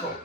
Welcome.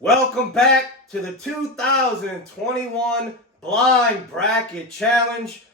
Welcome back to the 2021 Blind Bracket Challenge.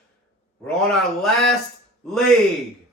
We're on our last leg.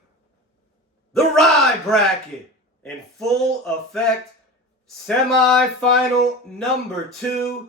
The Rye Bracket in full effect. Semi-final number 2.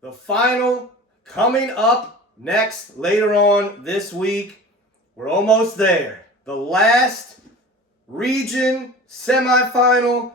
The final coming up next later on this week. We're almost there. The last region semi-final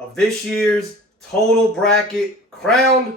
of this year's total bracket. Crowned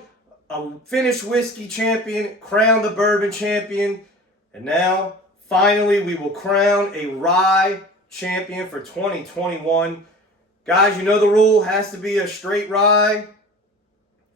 a finished whiskey champion, crowned the bourbon champion, and now finally we will crown a rye champion for 2021. Guys, you know the rule has to be a straight rye.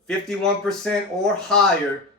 51% or higher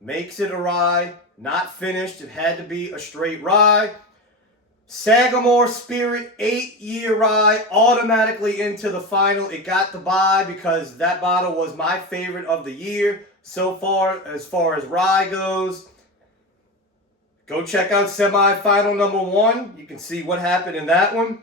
makes it a rye. Not finished, it had to be a straight rye. Sagamore Spirit 8-year rye automatically into the final. It got the bye because that bottle was my favorite of the year so far as rye goes. Go check out semi-final number 1. You can see what happened in that one.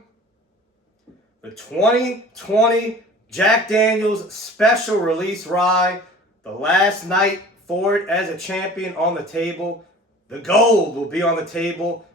The 2020 Jack Daniel's Special Release Rye. The last night for it as a champion on the table. The gold will be on the table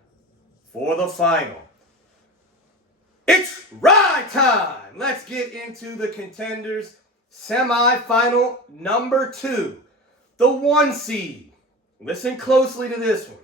for the final. It's rye time! Let's get into the contenders. Semi-final number 2. The 1 seed. Listen closely to this one.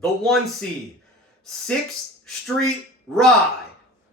The 1 seed. 6th Street Rye.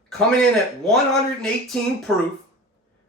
Coming in at 118 proof.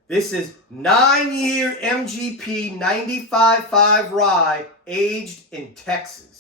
This is 9-year MGP 95.5 rye aged in Texas.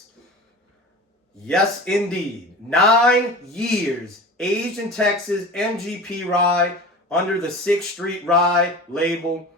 Yes, indeed. 9 years aged in Texas, MGP rye under the 6th Street Rye label.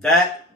That,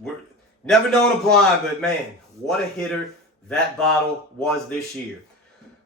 we're never known a blind, but man, what a hitter that bottle was this year.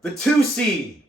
The 2 seed,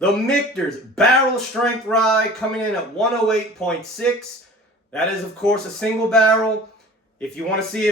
the Michter's Barrel Strength Rye, coming in at 108.6. That is, of course, a single barrel. If you want to see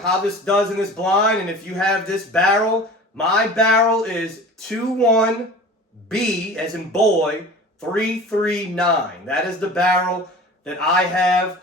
how this does in this blind, and if you have this barrel, my barrel is 21B, as in boy, 339. That is the barrel that I have.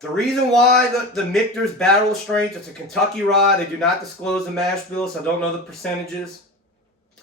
The reason why the Michter's Barrel Strength, it's a Kentucky rye. They do not disclose the mash bill, so I don't know the percentages.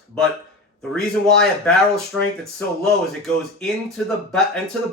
But the reason why a barrel strength is so low is it goes into the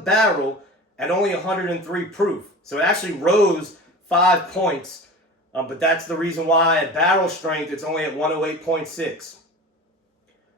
barrel at only 103 proof. So it actually rose 5 points. But that's the reason why at barrel strength it's only at 108.6.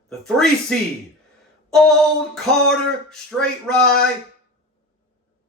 The 3 seed, Old Carter Straight Rye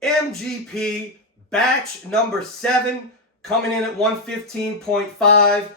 MGP batch number 7, coming in at 115.5.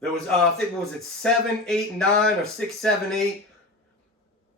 There was, I think, was it 7, 8, 9, or 6, 7, 8?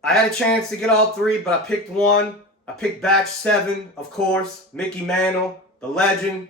I had a chance to get all 3, but I picked one. I picked batch 7, of course. Mickey Mantle, the legend.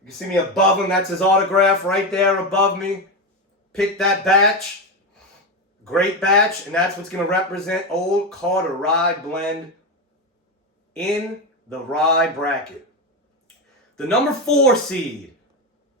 You can see me above him. That's his autograph right there above me. Picked that batch. Great batch. And that's what's going to represent Old Carter Rye blend in the rye bracket. The number 4 seed,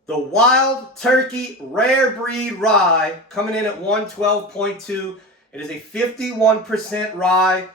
the Wild Turkey Rare Breed Rye, coming in at 112.2. It is a 51% rye.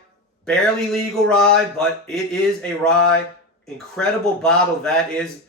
Barely legal rye, but it is a rye. Incredible bottle that is.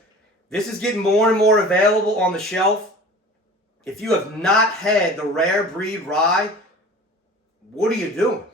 This is getting more and more available on the shelf. If you have not had the Rare Breed Rye, what are you doing?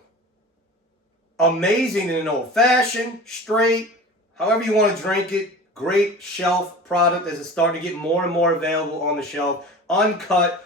Amazing in an old-fashioned, straight, however you want to drink it. Great shelf product as it's starting to get more and more available on the shelf. Uncut,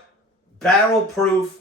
barrel proof,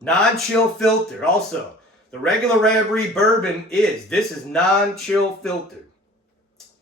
non-chill filter. Also, the regular Rare Breed bourbon this is non-chill filtered.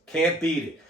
Can't beat it.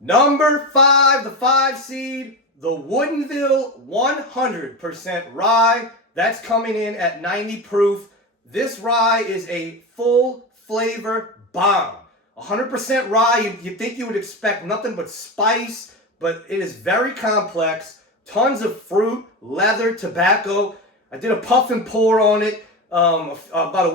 Number 5, the 5 seed, the Woodinville 100% rye. That's coming in at 90 proof. This rye is a full flavor bomb. 100% rye, you think you would expect nothing but spice, but it is very complex. Tons of fruit, leather, tobacco. I did a puff and pour on it about a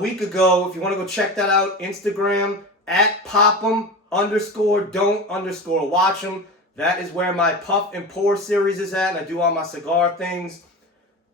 week ago. If you want to go check that out, Instagram, at pop'em_don't_watch'em. That is where my puff and pour series is at, and I do all my cigar things.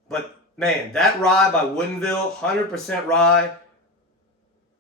But man, that rye by Woodinville, 100% rye.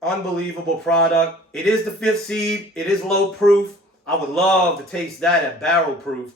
unbelievable product. It is the 5th seed. It is low proof. I would love to taste that at barrel proof.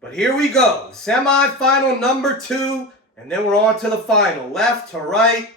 But here we go. Semi-final number 2. And then we're on to the final. Left to right.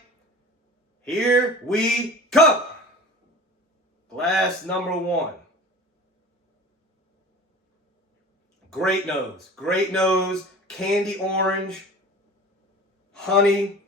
Here we go. Glass number 1. Great nose. Great nose. Candy orange. Honey.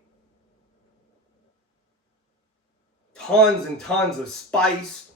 Tons and tons of spice.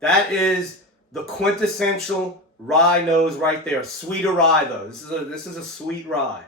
That is the quintessential rye nose right there. Sweeter rye though. This is a sweet rye.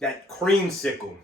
That creamsicle.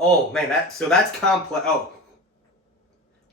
Oh man, that's complex. Oh,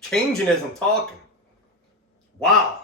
changing as I'm talking. Wow.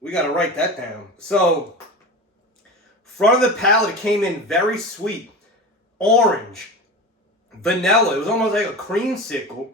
We got to write that down. So, front of the palate, it came in very sweet. Orange. Vanilla. It was almost like a creamsicle.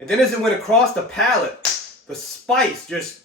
And then as it went across the palate, the spice just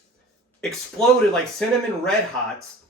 exploded like cinnamon red hots.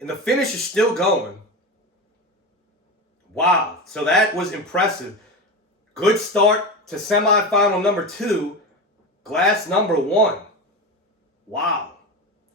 And the finish is still going. Wow. So that was impressive. Good start to semifinal number 2. Glass number 1. Wow.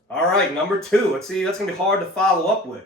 All right, number 2. Let's see. That's going to be hard to follow up with.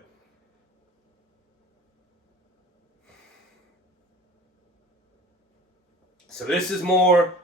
So this is more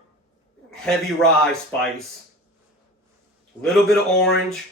heavy rye spice. A little bit of orange.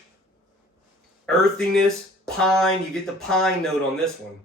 Earthiness. Pine. You get the pine note on this one.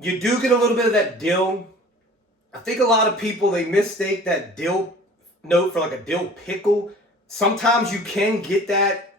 You do get a little bit of that dill. I think a lot of people, they mistake that dill note for like a dill pickle. Sometimes you can get that.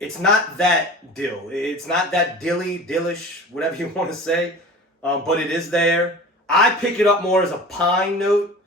It's not that dill. It's not that dillish, whatever you want to say. But it is there. I pick it up more as a pine note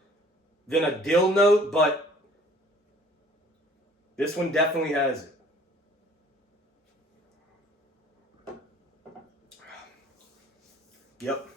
than a dill note, but this one definitely has it. Yep.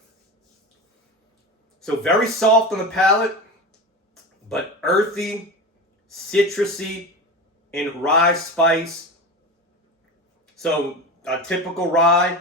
So very soft on the palate, but earthy, citrusy, and rye spice. So a typical rye,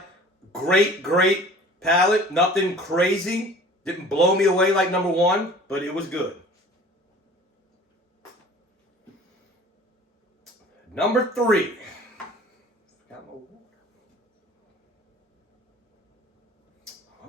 great palate, nothing crazy. Didn't blow me away like number 1, but it was good. Number 3.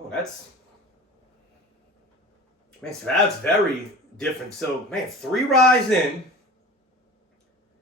Oh, man, so that's very different. So, man, 3 ryes in.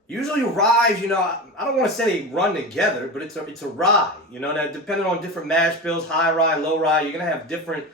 Usually ryes, I don't want to say they run together, but it's a rye. That depending on different mash bills, high rye, low rye, you're going to have different,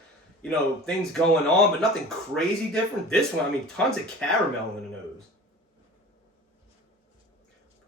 things going on, but nothing crazy different. This one, tons of caramel in the nose.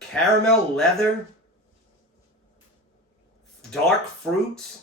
Caramel, leather, dark fruits.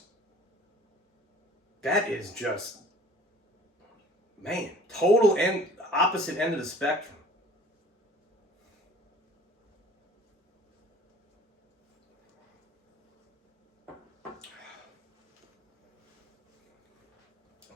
That is just, man, total opposite end of the spectrum.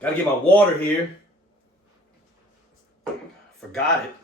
Got to get my water here. Forgot it.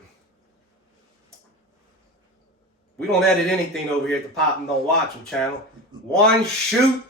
We don't edit anything over here at the Pop and Don't Watch Them channel. One shoot,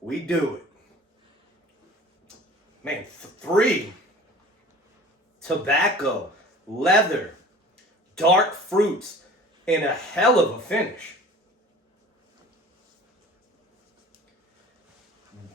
we do it. Man, 3. Tobacco, leather, dark fruits, and a hell of a finish.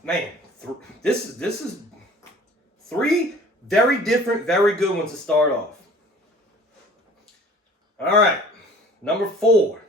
Man, this is 3 very different, very good ones to start off. All right, number 4.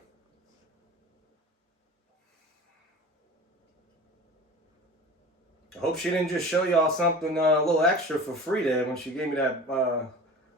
I hope she didn't just show y'all something a little extra for free there when she gave me that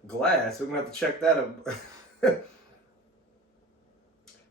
glass. We're going to have to check that out.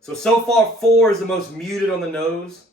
So far, 4 is the most muted on the nose.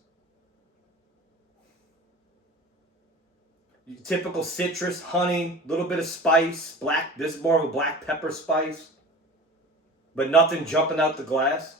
Typical citrus, honey, a little bit of spice, this is more of a black pepper spice, but nothing jumping out the glass.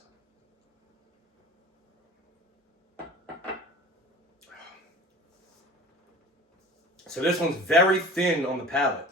So this one's very thin on the palate.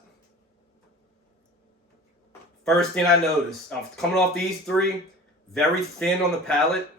First thing I noticed, coming off these 3, Very thin on the palate.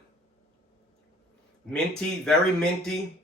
Minty, very minty.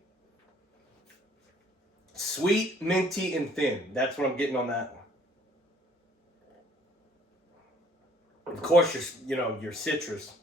Sweet, minty, and thin. That's what I'm getting on that one. Of course, your citrus.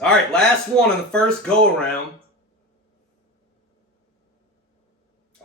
All right, last one on the first go around.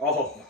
Oh,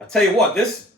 I tell you what, this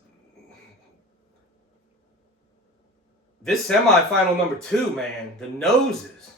semifinal number 2, man, the noses.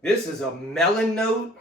This is a melon note.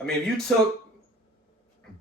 I mean, if you took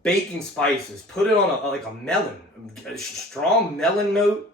baking spices, put it on a melon, a strong melon note,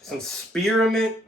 some spearmint.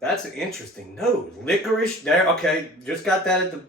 That's an interesting note. Licorice there. Okay, just got that at the...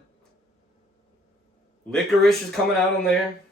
Licorice is coming out on there.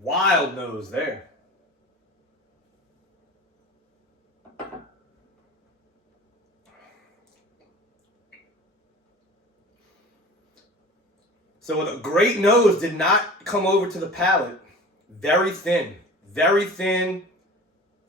Wild nose there. So a great nose did not come over to the palate. Very thin. Very thin.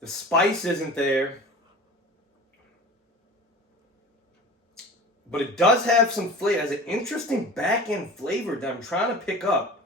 The spice isn't there. But it does have some flavor. It has an interesting back-end flavor that I'm trying to pick up.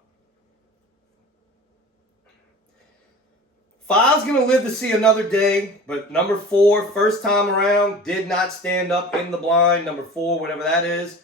5's going to live to see another day. But number 4, first time around, did not stand up in the blind. Number 4, whatever that is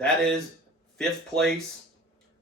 5th place.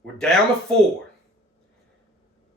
We're down to 4.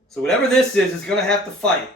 So whatever this is going to have to fight.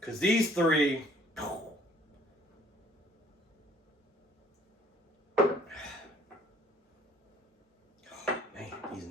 Because these 3...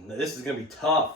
This is going to be tough.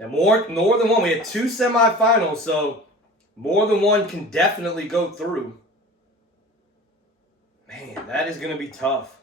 Now, more than one. We had 2 semifinals, so more than one can definitely go through. Man, that is going to be tough.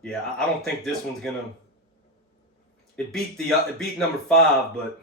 Yeah, I don't think this one's going to... It beat number 5, but...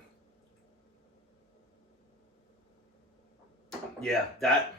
Yeah, that...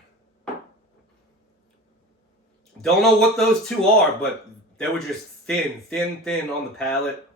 Don't know what those 2 are, but they were just thin on the palate.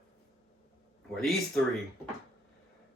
Where these 3,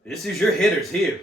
this is your hitters here.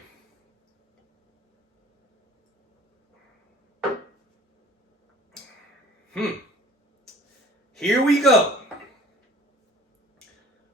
Here we go.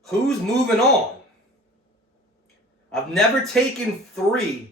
Who's moving on? I've never taken 3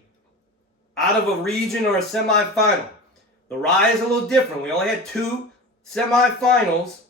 out of a region or a semifinal. The rye is a little different. We only had 2 semifinals.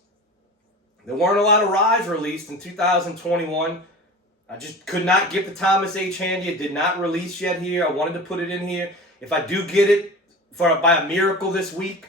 There weren't a lot of ryes released in 2021. I just could not get the Thomas H. Handy. It did not release yet here. I wanted to put it in here. If I do get it by a miracle this week,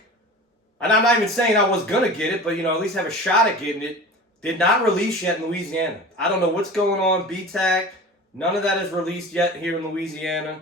and I'm not even saying I was going to get it, but at least have a shot at getting it, did not release yet in Louisiana. I don't know what's going on. BTAC, none of that is released yet here in Louisiana.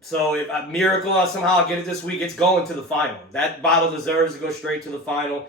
So if a miracle somehow I get it this week, it's going to the final. That bottle deserves to go straight to the final,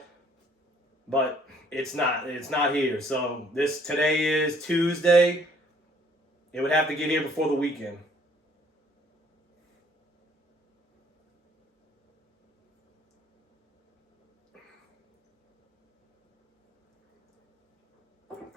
but it's not here. So today is Tuesday. It would have to get here before the weekend.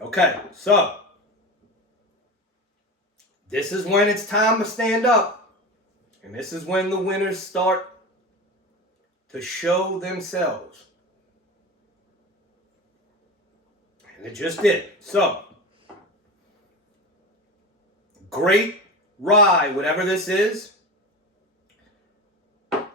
Okay, so this is when it's time to stand up. And this is when the winners start to show themselves. And it just did. So, great rye, whatever this is,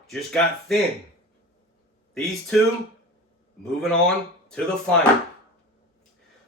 just got thin. These 2 moving on to the final.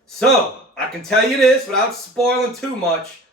So, I can tell you this without spoiling too much.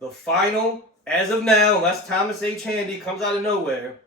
The final, as of now, unless Thomas H. Handy comes out of nowhere,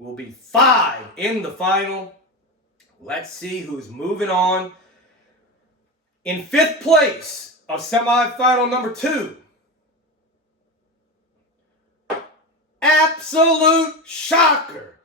will be 5 in the final. Let's see who's moving on. In 5th place of semifinal number 2, absolute shocker.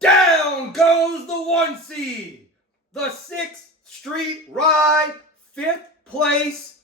Down goes the 1 seed. The 6th Street Rye, 5th place.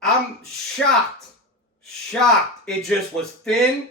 I'm shocked. shocked. It just was thin.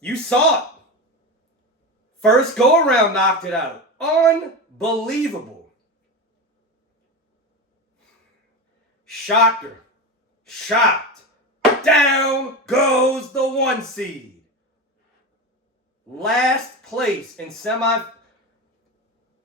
You saw it. First go around knocked it out. Unbelievable. Shocker. Shocked. Down goes the 1 seed. Last place in semi.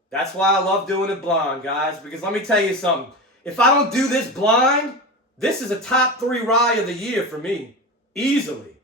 That's why I love doing it blind, guys. Because let me tell you something. If I don't do this blind, this is a top 3 rye of the year for me. Easily.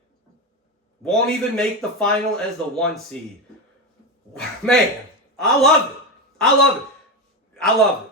Won't even make the final as the 1 seed. Man, I love it. I love it. I love it.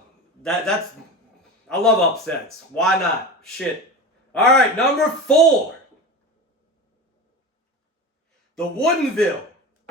I love upsets. Why not? Shit. All right, number 4. The Woodinville.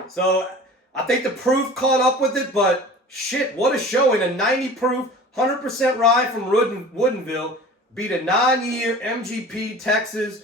So, I think the proof caught up with it, but shit, what a showing. A 90 proof, 100% rye from Woodinville beat a 9-year MGP Texas.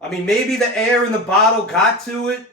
I mean, maybe the air in the bottle got to it.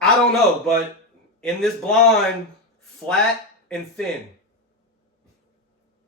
I don't know, but in this blind, flat and thin.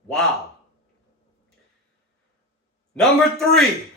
Wow. Number 3.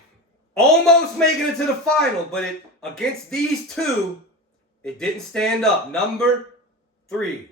Almost making it to the final, but against these two, it didn't stand up. Number 3.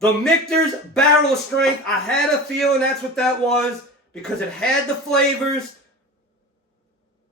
The Michter's barrel strength. I had a feeling that's what that was because it had the flavors.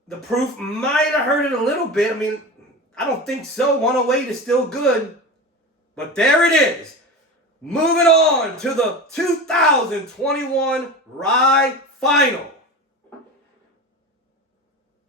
The proof might have hurt it a little bit. I mean, I don't think so. 108 is still good. But there it is. Moving on to the 2021 Rye Final.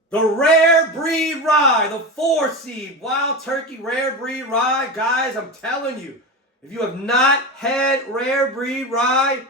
The Rare Breed Rye, the 4 seed, Wild Turkey Rare Breed Rye. Guys, I'm telling you, if you have not had Rare Breed Rye,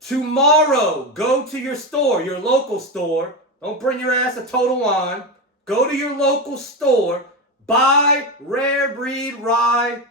tomorrow, go to your store, your local store. Don't bring your ass to Total Wine. Go to your local store. Buy Rare Breed Rye.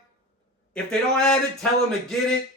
If they don't have it, tell them to get it.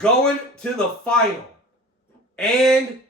Going to the final. And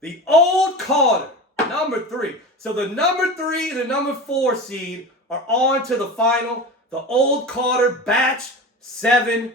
the Old Carter, number 3. So the number 3 and the number 4 seed are on to the final. The Old Carter Batch 7.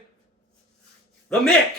The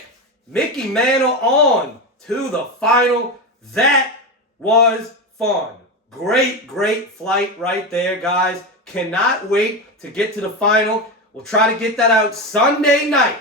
Mickey Mantle on to the final. That was fun. Great flight right there, guys. Cannot wait to get to the final. We'll try to get that out Sunday night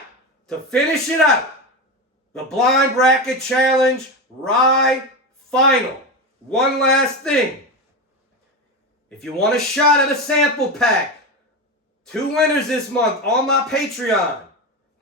to finish it out. The Blind Bracket Challenge Rye Final. One last thing. If you want a shot at a sample pack, 2 winners this month on my Patreon.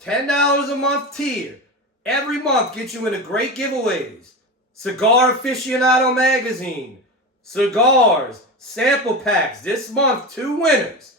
$10 a month tier. Every month gets you into great giveaways. Cigar Aficionado magazine. Cigars. Sample packs. This month, 2 winners.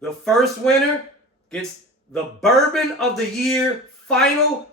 The first winner gets the Bourbon of the Year Final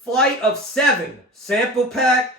Flight of 7 sample pack.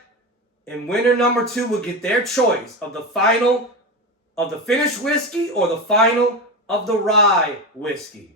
And winner number 2 will get their choice of the final of the finished whiskey or the final of the rye whiskey.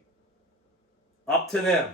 Up to them.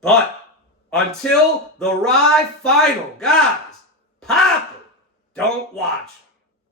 But until the rye final, guys, pop it. Don't watch.